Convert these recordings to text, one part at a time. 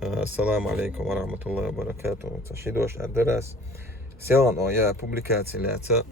Assalamu alaikum wa rahmatullahi wa barakatuh. Tashidosh adres. Selan o ya publikatsiyalar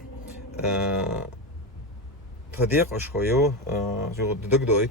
تضييق شويو جو دقدويت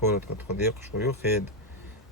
كورت تضييق شويو خيد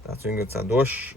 تعطيني تصدوش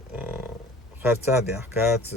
خارج دي حكات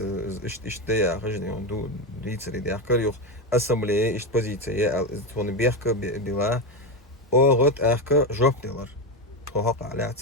اشتيا خجني وندو ليتري دي حكر يخ أسمبلي إشت بوزيتي تون بيحكي بلا أوغت أحكي جوب ديلر وحق عليها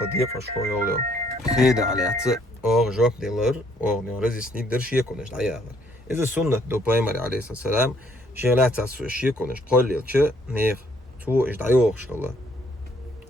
تضييق شويو لو خيد عليها أوغ جوب ديلر أوغ نيو رزيسني درش يكونش دعياغر إذا سنة دو بايمري عليه السلام شغلات شيكونش قوليلش نيخ تو إيش دعيوخ شغله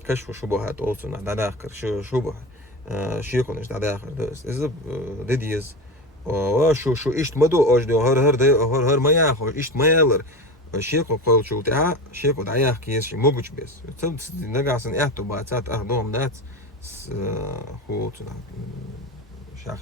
كشف شبهات أولسون داخل شبه شيكونش داخل دس إذا ديديز شو إيش مدو أجدو هر ما ياخو إيش ما يالر شيكو قول شو تاع شيكو دعياخ كيس شي موجش بس تبت نجاسن إحتو بعثات أخدهم نات هو تنا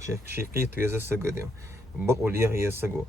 شيخ شيقيت ويز السجديم بقول يغي السجو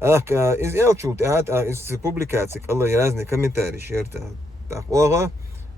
iz elčūt iz publikāciju, Allah ir разные комментарии, шерта. Так, ога,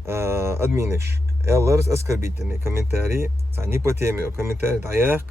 админиш, элларс оскорбительные комментарии, не по теме, комментарии даяк,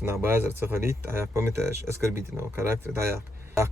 на базар цахалит, даяк комментарий оскорбительного характера, даяк. Так,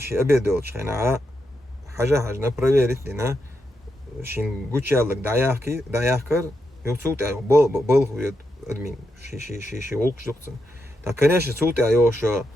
ши обедал чхайна, хажа проверить, на шин гучалок даякар, юцут, был хует админ, ши волк штукцен. Так, конечно, сут я что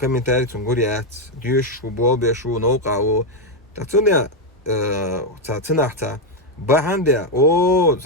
комментарий цунгуриат, дюш, убол, бешу, наука, тацуня, ценахта, бахандя,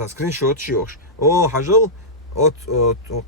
скриншот шьёш, хажал,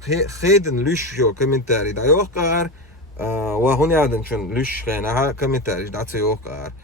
хейден люшьё комментарий, да ёхкар, вахуняден чун люшьхена комментарий, да цеёхкар.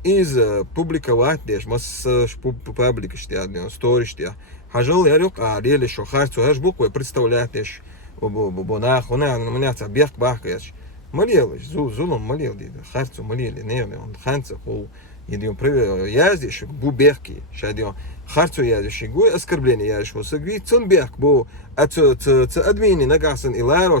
Из публиковать деш, мас публика штиаден, стори штиа, хажал ярёкар, или шо харцу, хаш буквы представляет деш, бонах, меня бех бахкаешь. Молилась, зулом молил, харцу молили, не он ханца хол, едем привел, яздишь, бубехки, шадио, харцу яздишь, гуй оскорбление яздишь, согви, цунбех, бо, админи нагасан иларо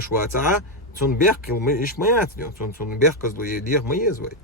шваца, цунбех, иш маят, цунбех козлу едих маезвай.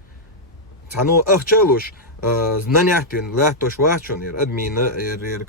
Цано ахчалуш, знанятин, лахто швачон, админа,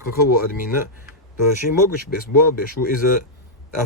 каково админа, то ши могуч без болбешу из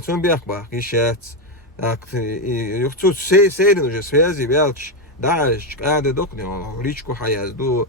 цунбех бах, ишец. Так, يخصوص سيدنا уже связи вялч дальше قاعد دقني речку حيازدو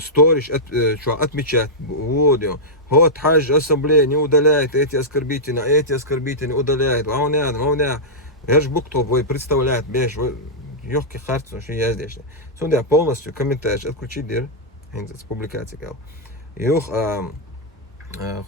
сториш что отмечать вот вот حاج ассамблея не удаляет эти оскорбительные удаляет вауня я ж буктов вы представляет беш ёхки харцу что я здесь сонда полностью комментарий отключить дер с публикации гал ёх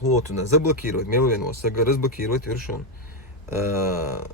хлотуна заблокировать мелвен вас разблокировать вершон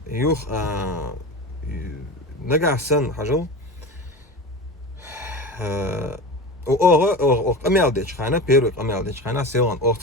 يوخ نجح سن حجل أو أميال ديش خانة بيروك أميال ديش خانة سيلان أو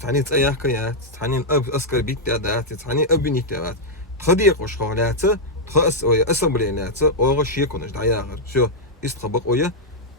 تاني تأيّح كيات تاني أب أسكر بيت تأدات تاني أبني تأدات خديق وش خالات خاص ويا أسمبلينات أو شيء كونش دعياغر شو استخبق ويا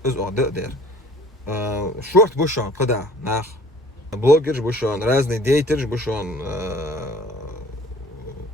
إز أعداء دير شورت بوشان قدع ناخ بلوجرز بوشان رازني ديترز بوشان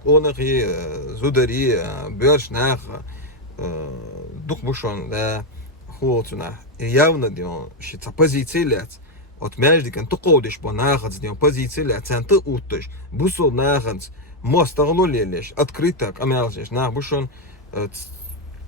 онахи зудари бёрш нах дух бушон да хулцуна явно дион шица позиции лец от междикан туқодиш по нахац дион позиции лец анты уттыш бусол нахац мостаглу лелеш открыто амялжеш нах бушон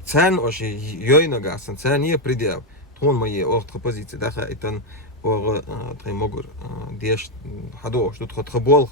цен оши йойнагасан цен не предел тон мои охт позиции даха итан ор тремогур деш хадош тут хатхбол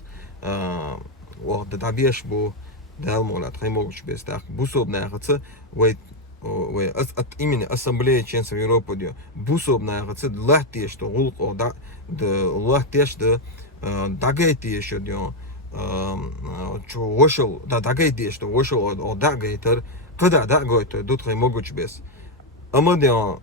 وقت دعبيش بو دالمولات خيموش بيستاخ بوسوب ناخذ وي إيمن أسمبلية چنس Европа ديو بوسوب ناخذ لاتيش تو غلق أو دا لاتيش دا دعيتيش ديو شو وشل دا دعيتيش تو وشل أو دعيتر كذا دعيتر دوت خيموش بس أما ديو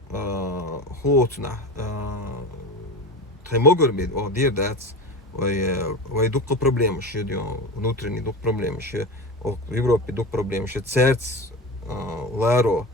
خوتنا خيموجر بيد أو دير داتس Вой дук проблем ще внутренний дук проблем ще в Европе дук проблем ще церц ларо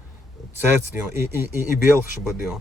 церц и белх чтобы дио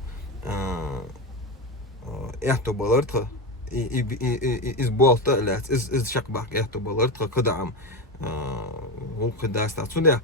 эхто балартха и из болта лец из шакбак эхто балартха кадам волк даст отсюда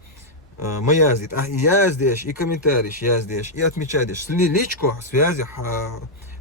мы яздит яздишь и комментарий яздишь и отмечаешь личко связи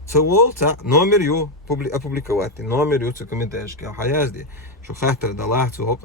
це вол, це номер ю опублікувати, номер ю це коментарі, хаязді, що хахтер дала цього,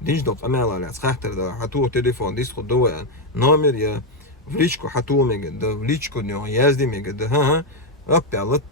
дінждок амела, хахтер дала, хату телефон, диску дуен, номер я в личку хату мега, да в личку нього язді мега, да га, опять,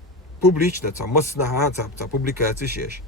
публічно, це маснага, це публікація ще ж.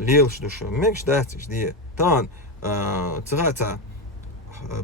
Ліл, що мег ждати, жди, тан, це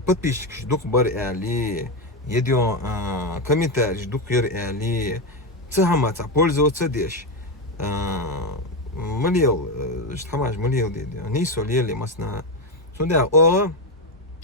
подписчик, дух бар али, едем комментарий, дух ер али, це гама, це пользоваться деш. Малил, штамаш малил деди, нисо лили масна. Сюда,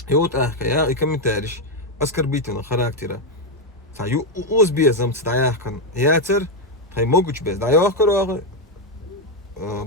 и вот я и комментарий оскорбительного характера. Це узбезом цтаяхкан, яцер, хай могуч без даяхкарага.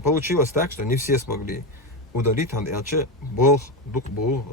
Получилось так, что не все смогли удалить, иначе Бог дух был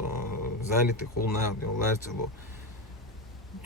занятый хулна, ларцело.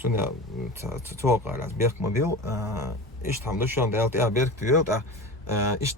Цуня цока раз бег мобил, иш там дошел делать, я бег тюрел, иш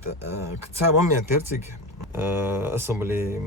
к цам момент терцик ассамблеи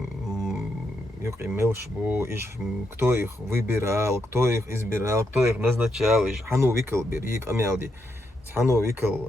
юки мелш был, иш кто их выбирал, кто их избирал, кто их назначал, иш хану викл берик амелди, хану викл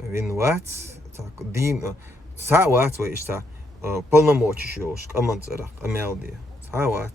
винвац. Дин, сауат, иш са полномочия, команд царах, амелди, сауат.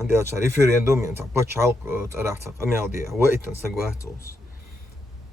Андел ча референдум, ин са почал царах, амелди, вайтан сагватос.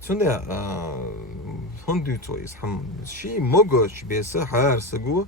Цуне, хондуцо ис хам, ши могоч беса хар сагу,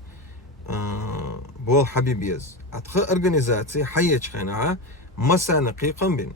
бол хабибиз. Атха организации хайяч хана, масана қиқам бин.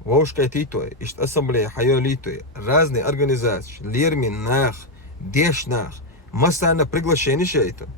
Вошка титой, ишт ассамблея хайолитой, разные организации, лирмин нах, дешнах, масана приглашение шейтон,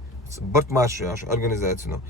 бартмашу нашу организацию,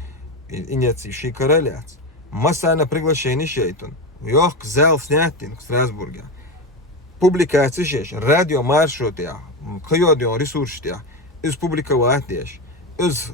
инициативы короляц, масана приглашение шейтон, йох зал снятин в Страсбурге, публикации шеш, радио маршруты, кайодио ресурсы, из публиковать деш, из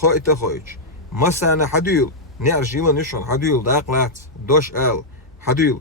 хоита хоич, масана хадюл, не аржила нишон, хадюл дaqlaц, дош эл, хадюл.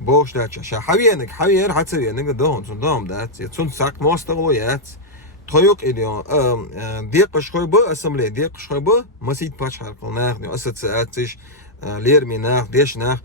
Бог дача, ша хавиенек, хавиер хацевиенек, дом дат, цун сак мостаглоят, тойок идион, декаш хойба, ассамблея, декаш хойба, масит пачхар колнах, ассоциацииш, лерминах, дешнах,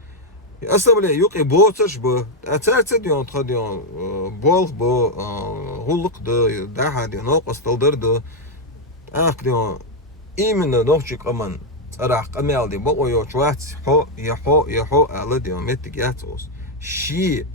ассамблея, юк и боцаш ба, ацарца дион, тходион, бол ба, хулк да, даха дион, окосталдар да, ах дион, именно новчик аман, царах, амелди, ба ойо чвац, яхо, ала дион, метик яцос. Ши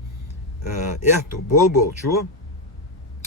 эту бол чу,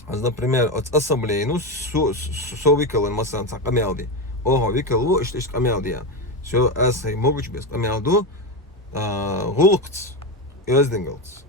например, от ассамблеи, ну, совикален масан цак амелди, ого, викалу, иштиш амелди, все, асай могуч без амелду, гулкц, özdingelц,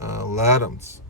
ларамц,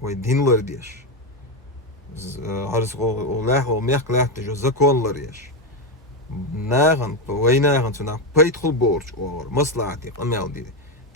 ой, динлар деш, харс олех, мех лехте, jo законлар деш, наган, вой наган, цуна, пейтхул борч, ор, маслати, амелди,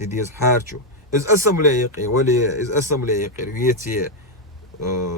ديز حارشو إز أسمبلي يقي ولي إز أسمبلي يقي ويتي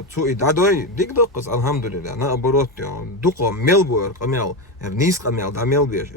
تسوي دعوي ديك دقص الحمد لله أنا أبروت يعني دقة ميلبور قميل نيس قميل دعميل بيش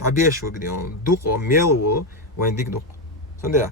دعبيش وقدي يعني دقة ميلو وين ديك دق صنديع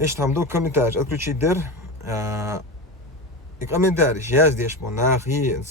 إيش تعمدو كومنتاج أتكلشي در كومنتاج ياز ديش مناخي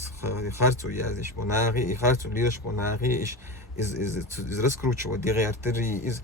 خارتو ياز ديش مناخي خارتو ليش مناخي إيش из раскручивать директори, из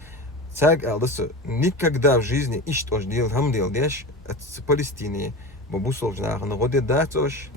царь алдаса никогда в жизни ищ тоже делал хамдел деш от Палестины бабусов нахан годе датош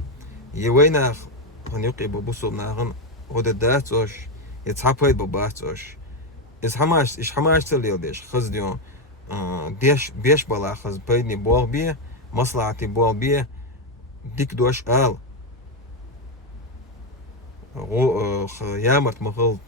евейнах ханюки бабусов нахан годе датош يتحفظ بباتوش из хамаш целил деш хаздион деш беш бала хаз пейни болби маслати болби дик дош ал يامرت مغلط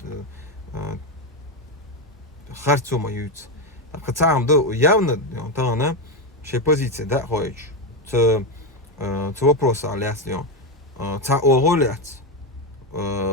خارцу маюць. Хацам до явно тана ще позиція да хоч. Це вопрос алясьон. Це оголяц.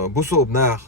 Бусоб нах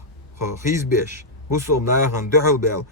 хизбеш. Бусоб нах дохлбел.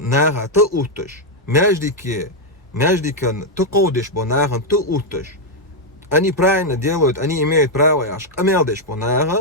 Нах та утш. Междикен то кодиш бо нах то утш. Они правильно делают, они имеют право аж амелдеш по нах.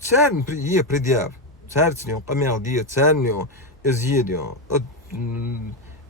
Царн є пред'яв. Царцньо, камел діє, царньо, ез'єдьо.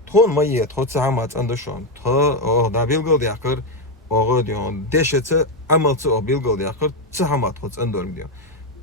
Тхон має, тхо цамац андошон. Тхо да білгол дякар, ого дьон. Деше це амал це білгол дякар, це хамат хоц андор дьон.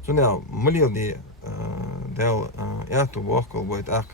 Це не маліл ді, дел, я ту вохкол бойт ак.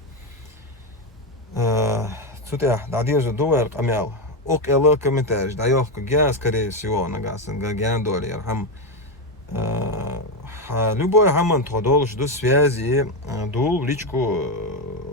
Сутях, да держу дуэр камял. Ок эло комментарий, да ёх я скорее всего нагасан гандори архам. Любой хаман тодол жду связи дул в личку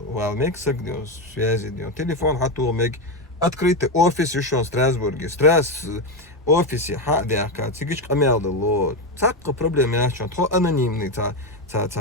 валмексак связи телефон хату мег открытый офис еще в Страсбурге. Офисе хадяка цигич камялдыло. Цакка проблема яшчон то анонимный та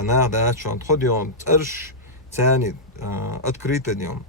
нада чон ходион царш цани открыто днем.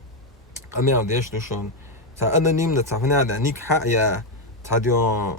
Камял деш душон. Та анонимно та фнада ник хая та дьон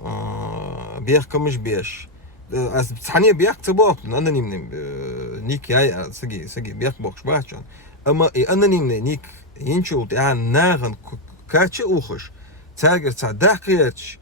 бех камыш беш. Az hani bir yakta bu anonimnim nik ya sagi bir bakış bahçan ama anonimne nik inçult yani nagan kaçı uxuş tagir ta daqiq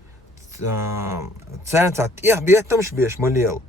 ta ya bir yatmış beş maliyal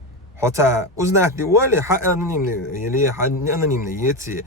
hatta uznat di wali ha anonimne yeli anonimne yeti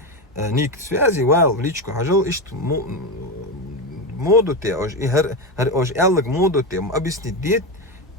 ник связи вал в личку хажал ишт моду те her ож эллик моду те объяснить дет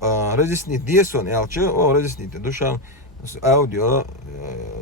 разъяснить десон ялчы разъяснить душан аудио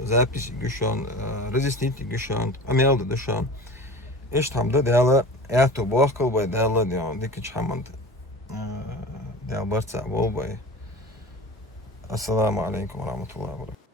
запись гушан разъяснить гушан амелда душан ишт хамда дела это бахкал бай дела дион дикич хаманд дел барца бол бай. Ассаламу алейкум ва рахматуллахи ва баракатух.